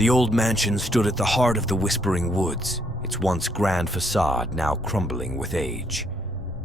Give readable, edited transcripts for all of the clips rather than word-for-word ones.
The old mansion stood at the heart of the Whispering Woods, its once grand facade now crumbling with age.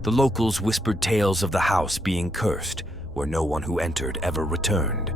The locals whispered tales of the house being cursed, where no one who entered ever returned.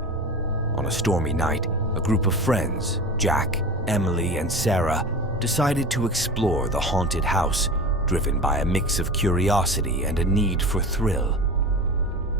On a stormy night, a group of friends, Jack, Emily, and Sarah, decided to explore the haunted house, driven by a mix of curiosity and a need for thrill.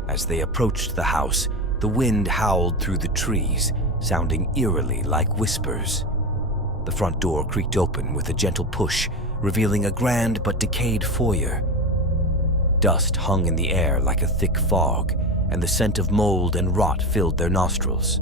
As they approached the house, the wind howled through the trees, sounding eerily like whispers. The front door creaked open with a gentle push, revealing a grand but decayed foyer. Dust hung in the air like a thick fog, and the scent of mold and rot filled their nostrils.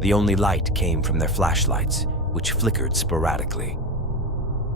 The only light came from their flashlights, which flickered sporadically.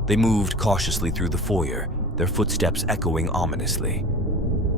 They moved cautiously through the foyer, their footsteps echoing ominously.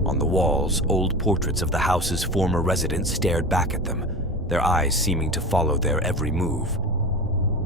On the walls, old portraits of the house's former residents stared back at them, their eyes seeming to follow their every move.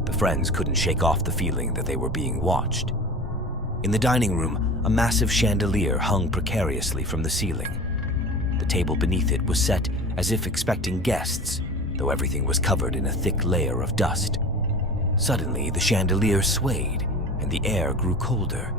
The friends couldn't shake off the feeling that they were being watched. In the dining room, a massive chandelier hung precariously from the ceiling. The table beneath it was set as if expecting guests, though everything was covered in a thick layer of dust. Suddenly, the chandelier swayed, and the air grew colder.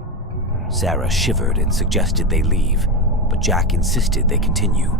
Sarah shivered and suggested they leave, but Jack insisted they continue.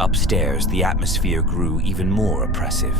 Upstairs, the atmosphere grew even more oppressive.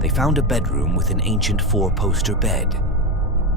They found a bedroom with an ancient four-poster bed.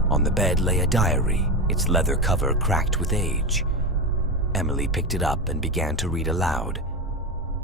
On the bed lay a diary, its leather cover cracked with age. Emily picked it up and began to read aloud.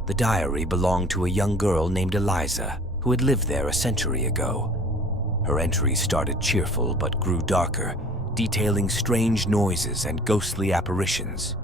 The diary belonged to a young girl named Eliza, who had lived there a century ago. Her entries started cheerful but grew darker, detailing strange noises and ghostly apparitions.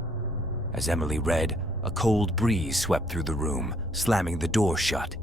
As Emily read, a cold breeze swept through the room, slamming the door shut.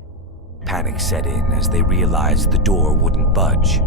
Panic set in as they realized the door wouldn't budge.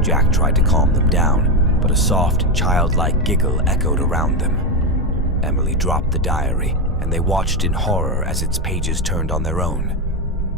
Jack tried to calm them down, but a soft, childlike giggle echoed around them. Emily dropped the diary, and they watched in horror as its pages turned on their own.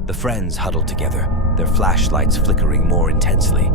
The friends huddled together, their flashlights flickering more intensely.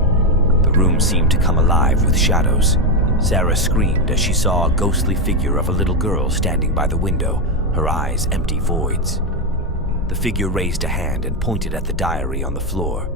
The room seemed to come alive with shadows. Sarah screamed as she saw a ghostly figure of a little girl standing by the window, her eyes empty voids. The figure raised a hand and pointed at the diary on the floor.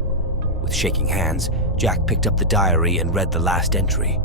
With shaking hands, Jack picked up the diary and read the last entry.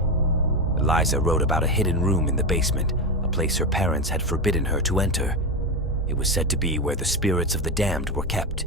Eliza wrote about a hidden room in the basement, a place her parents had forbidden her to enter. It was said to be where the spirits of the damned were kept.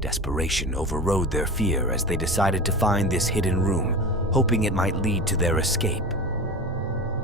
Desperation overrode their fear as they decided to find this hidden room, hoping it might lead to their escape.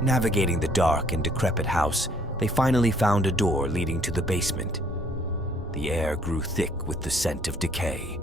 Navigating the dark and decrepit house, they finally found a door leading to the basement. The air grew thick with the scent of decay.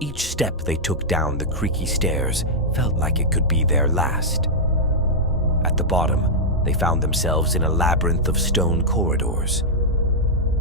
Each step they took down the creaky stairs felt like it could be their last. At the bottom, they found themselves in a labyrinth of stone corridors.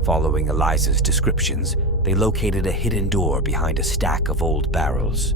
Following Eliza's descriptions, they located a hidden door behind a stack of old barrels.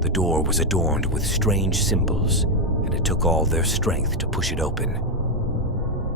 The door was adorned with strange symbols, and it took all their strength to push it open.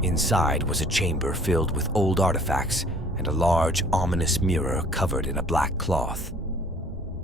Inside was a chamber filled with old artifacts and a large, ominous mirror covered in a black cloth.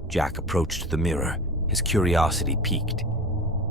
Jack approached the mirror, his curiosity piqued.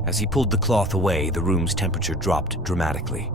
As he pulled the cloth away, the room's temperature dropped dramatically.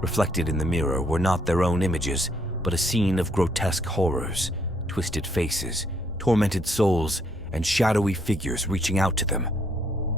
Reflected in the mirror were not their own images, but a scene of grotesque horrors, twisted faces, tormented souls, and shadowy figures reaching out to them.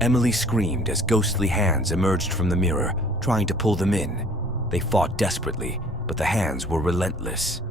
Emily screamed as ghostly hands emerged from the mirror, trying to pull them in. They fought desperately, but the hands were relentless.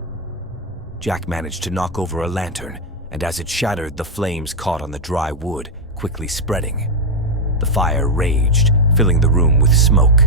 Jack managed to knock over a lantern, and as it shattered, the flames caught on the dry wood, quickly spreading. The fire raged, filling the room with smoke.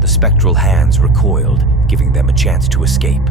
The spectral hands recoiled, giving them a chance to escape.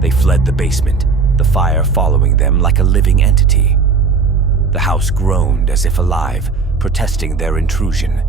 They fled the basement, the fire following them like a living entity. The house groaned as if alive, protesting their intrusion.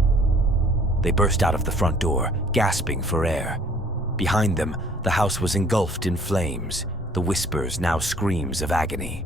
They burst out of the front door, gasping for air. Behind them, the house was engulfed in flames, the whispers now screams of agony.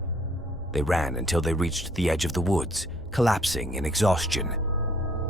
They ran until they reached the edge of the woods, collapsing in exhaustion.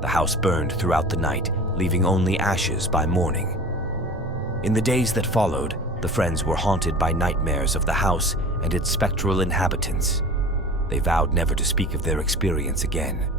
The house burned throughout the night, leaving only ashes by morning. In the days that followed, the friends were haunted by nightmares of the house and its spectral inhabitants. They vowed never to speak of their experience again.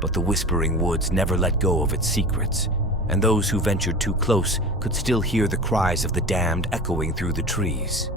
But the Whispering Woods never let go of its secrets, and those who ventured too close could still hear the cries of the damned echoing through the trees.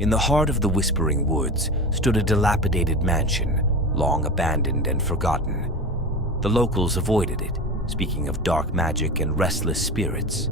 In the heart of the Whispering Woods stood a dilapidated mansion, long abandoned and forgotten. The locals avoided it, speaking of dark magic and restless spirits.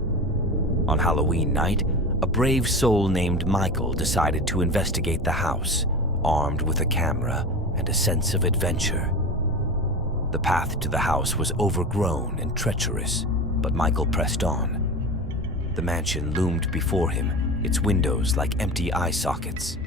On Halloween night, a brave soul named Michael decided to investigate the house, armed with a camera and a sense of adventure. The path to the house was overgrown and treacherous, but Michael pressed on. The mansion loomed before him, its windows like empty eye sockets.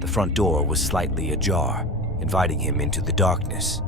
The front door was slightly ajar, inviting him into the darkness.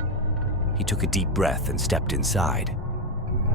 He took a deep breath and stepped inside.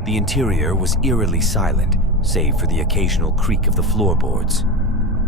The interior was eerily silent, save for the occasional creak of the floorboards.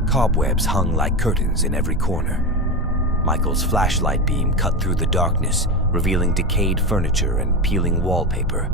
Cobwebs hung like curtains in every corner. Michael's flashlight beam cut through the darkness, revealing decayed furniture and peeling wallpaper.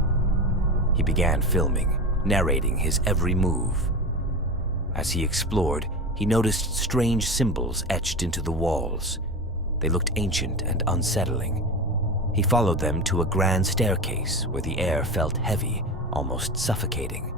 He began filming, narrating his every move. As he explored, he noticed strange symbols etched into the walls. They looked ancient and unsettling. He followed them to a grand staircase where the air felt heavy, almost suffocating.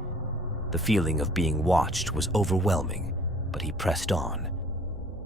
The feeling of being watched was overwhelming, but he pressed on.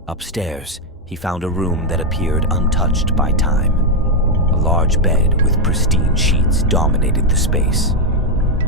Upstairs, he found a room that appeared untouched by time. A large bed with pristine sheets dominated the space.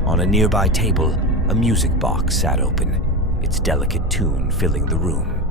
On a nearby table, a music box sat open, its delicate tune filling the room.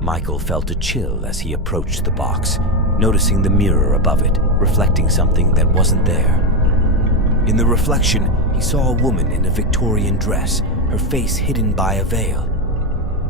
Michael felt a chill as he approached the box, noticing the mirror above it, reflecting something that wasn't there. In the reflection, he saw a woman in a Victorian dress, her face hidden by a veil.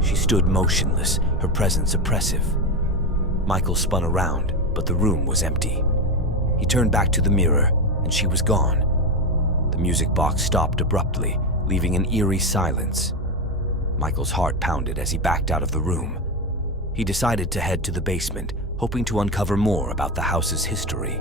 She stood motionless, her presence oppressive. Michael spun around, but the room was empty. He turned back to the mirror, and she was gone. The music box stopped abruptly, leaving an eerie silence. Michael's heart pounded as he backed out of the room. He decided to head to the basement, hoping to uncover more about the house's history.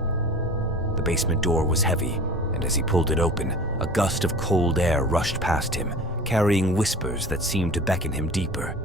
The basement door was heavy, and as he pulled it open, a gust of cold air rushed past him, carrying whispers that seemed to beckon him deeper.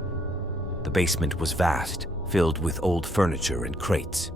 The basement was vast, filled with old furniture and crates.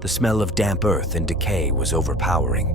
The smell of damp earth and decay was overpowering.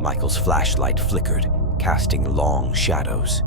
Michael's flashlight flickered, casting long shadows.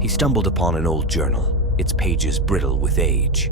He stumbled upon an old journal, its pages brittle with age.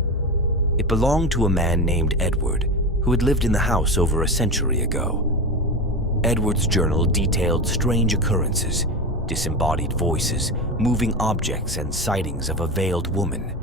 It belonged to a man named Edward, who had lived in the house over a century ago. Edward's journal detailed strange occurrences, disembodied voices, moving objects, and sightings of a veiled woman.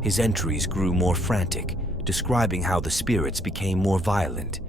His entries grew more frantic, describing how the spirits became more violent.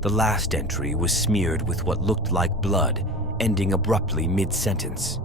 The last entry was smeared with what looked like blood, ending abruptly mid-sentence.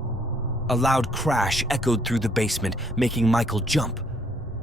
A loud crash echoed through the basement, making Michael jump.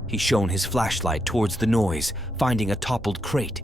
He shone his flashlight towards the noise, finding a toppled crate.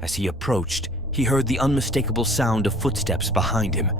As he approached, he heard the unmistakable sound of footsteps behind him.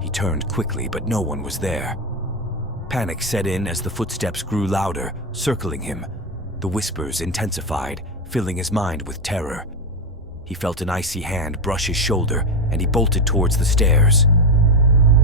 He turned quickly, but no one was there. Panic set in as the footsteps grew louder, circling him. The whispers intensified, filling his mind with terror. He felt an icy hand brush his shoulder, and he bolted towards the stairs.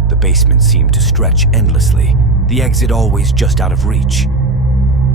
The basement seemed to stretch endlessly, the exit always just out of reach.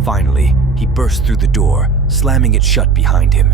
Finally, he burst through the door, slamming it shut behind him.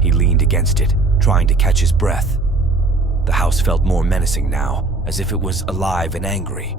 He leaned against it, trying to catch his breath. The house felt more menacing now, as if it was alive and angry.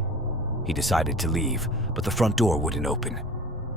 He decided to leave, but the front door wouldn't open.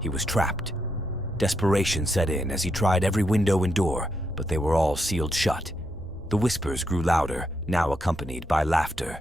He was trapped. Desperation set in as he tried every window and door, but they were all sealed shut. The whispers grew louder, now accompanied by laughter.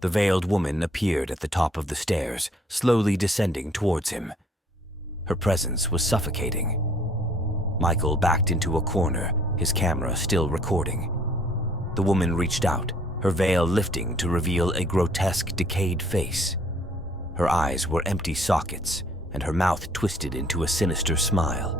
The veiled woman appeared at the top of the stairs, slowly descending towards him. Her presence was suffocating. Michael backed into a corner, his camera still recording. The woman reached out, her veil lifting to reveal a grotesque, decayed face. Her eyes were empty sockets, and her mouth twisted into a sinister smile.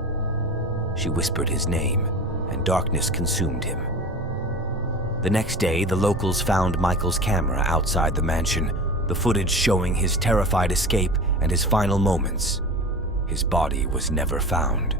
She whispered his name, and darkness consumed him. The next day, the locals found Michael's camera outside the mansion, the footage showing his terrified escape and his final moments. His body was never found.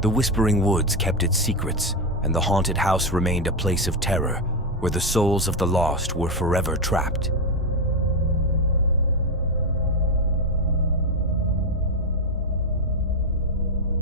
The Whispering Woods kept its secrets, and the haunted house remained a place of terror, where the souls of the lost were forever trapped.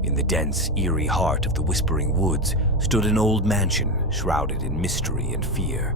In the dense, eerie heart of the Whispering Woods stood an old mansion shrouded in mystery and fear.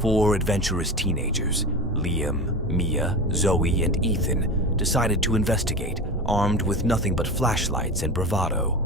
4 adventurous teenagers, Liam, Mia, Zoe, and Ethan, decided to investigate, armed with nothing but flashlights and bravado.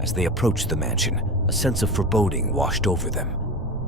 As they approached the mansion, a sense of foreboding washed over them.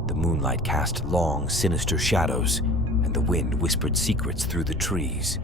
The moonlight cast long, sinister shadows, and the wind whispered secrets through the trees.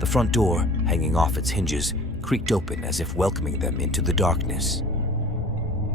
The front door, hanging off its hinges, creaked open as if welcoming them into the darkness.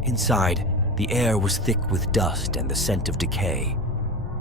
Inside, the air was thick with dust and the scent of decay.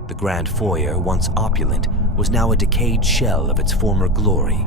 The grand foyer, once opulent, was now a decayed shell of its former glory.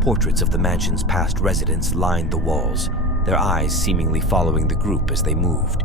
Portraits of the mansion's past residents lined the walls, their eyes seemingly following the group as they moved.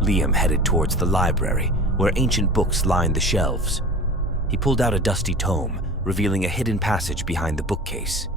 Liam headed towards the library, where ancient books lined the shelves. He pulled out a dusty tome, revealing a hidden passage behind the bookcase.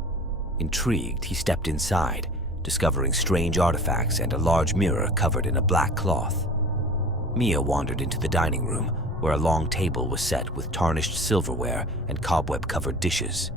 Intrigued, he stepped inside, discovering strange artifacts and a large mirror covered in a black cloth. Mia wandered into the dining room, where a long table was set with tarnished silverware and cobweb-covered dishes.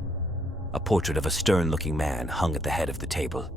A portrait of a stern-looking man hung at the head of the table.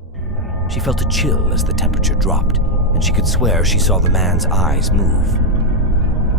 She felt a chill as the temperature dropped, and she could swear she saw the man's eyes move.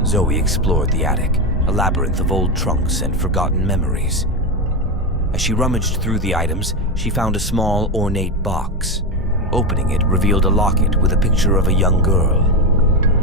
Zoe explored the attic, a labyrinth of old trunks and forgotten memories. As she rummaged through the items, she found a small, ornate box. Opening it revealed a locket with a picture of a young girl.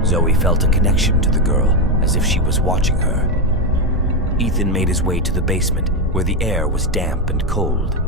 Zoe felt a connection to the girl, as if she was watching her. Ethan made his way to the basement, where the air was damp and cold.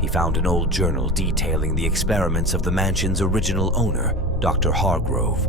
He found an old journal detailing the experiments of the mansion's original owner, Dr. Hargrove.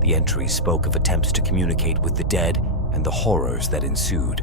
The entries spoke of attempts to communicate with the dead and the horrors that ensued.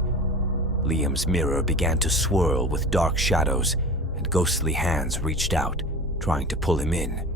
Liam's mirror began to swirl with dark shadows, and ghostly hands reached out, trying to pull him in.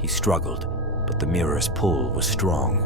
He struggled, but the mirror's pull was strong.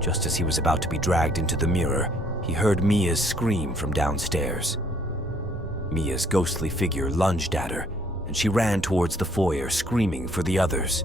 Just as he was about to be dragged into the mirror, he heard Mia's scream from downstairs. Mia's ghostly figure lunged at her, and she ran towards the foyer, screaming for the others.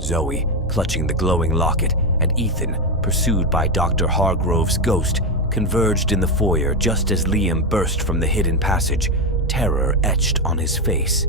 Zoe, clutching the glowing locket, and Ethan, pursued by Dr. Hargrove's ghost, converged in the foyer just as Liam burst from the hidden passage, terror etched on his face.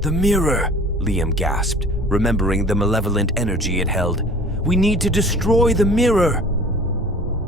"The mirror!" Liam gasped, remembering the malevolent energy it held. "We need to destroy the mirror!"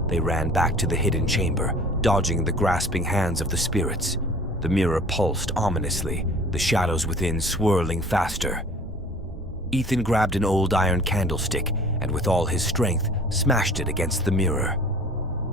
They ran back to the hidden chamber, dodging the grasping hands of the spirits. The mirror pulsed ominously, the shadows within swirling faster. Ethan grabbed an old iron candlestick and with all his strength smashed it against the mirror.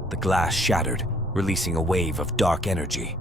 The glass shattered, releasing a wave of dark energy.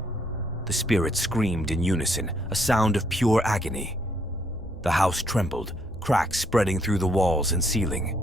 The spirits screamed in unison, a sound of pure agony. The house trembled, cracks spreading through the walls and ceiling.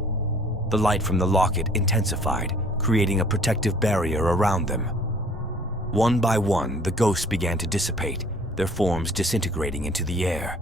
The light from the locket intensified, creating a protective barrier around them. One by one, the ghosts began to dissipate, their forms disintegrating into the air.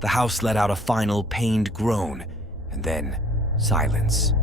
The house let out a final pained groan, and then silence.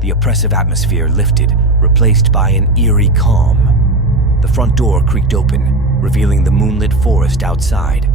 The oppressive atmosphere lifted, replaced by an eerie calm. The front door creaked open, revealing the moonlit forest outside.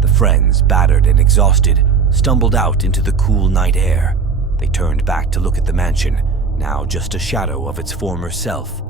The friends, battered and exhausted, stumbled out into the cool night air. They turned back to look at the mansion, now just a shadow of its former self.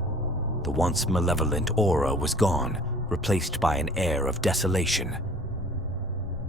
The once malevolent aura was gone, replaced by an air of desolation.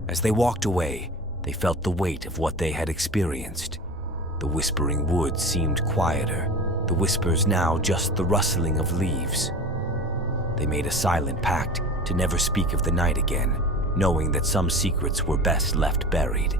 As they walked away, they felt the weight of what they had experienced. The whispering woods seemed quieter, the whispers now just the rustling of leaves. They made a silent pact to never speak of the night again, knowing that some secrets were best left buried.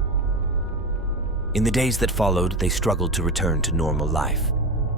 In the days that followed, they struggled to return to normal life.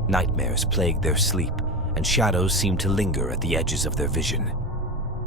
Nightmares plagued their sleep, and shadows seemed to linger at the edges of their vision.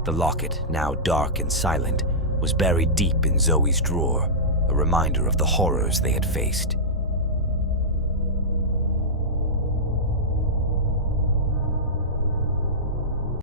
The locket, now dark and silent, was buried deep in Zoe's drawer, a reminder of the horrors they had faced.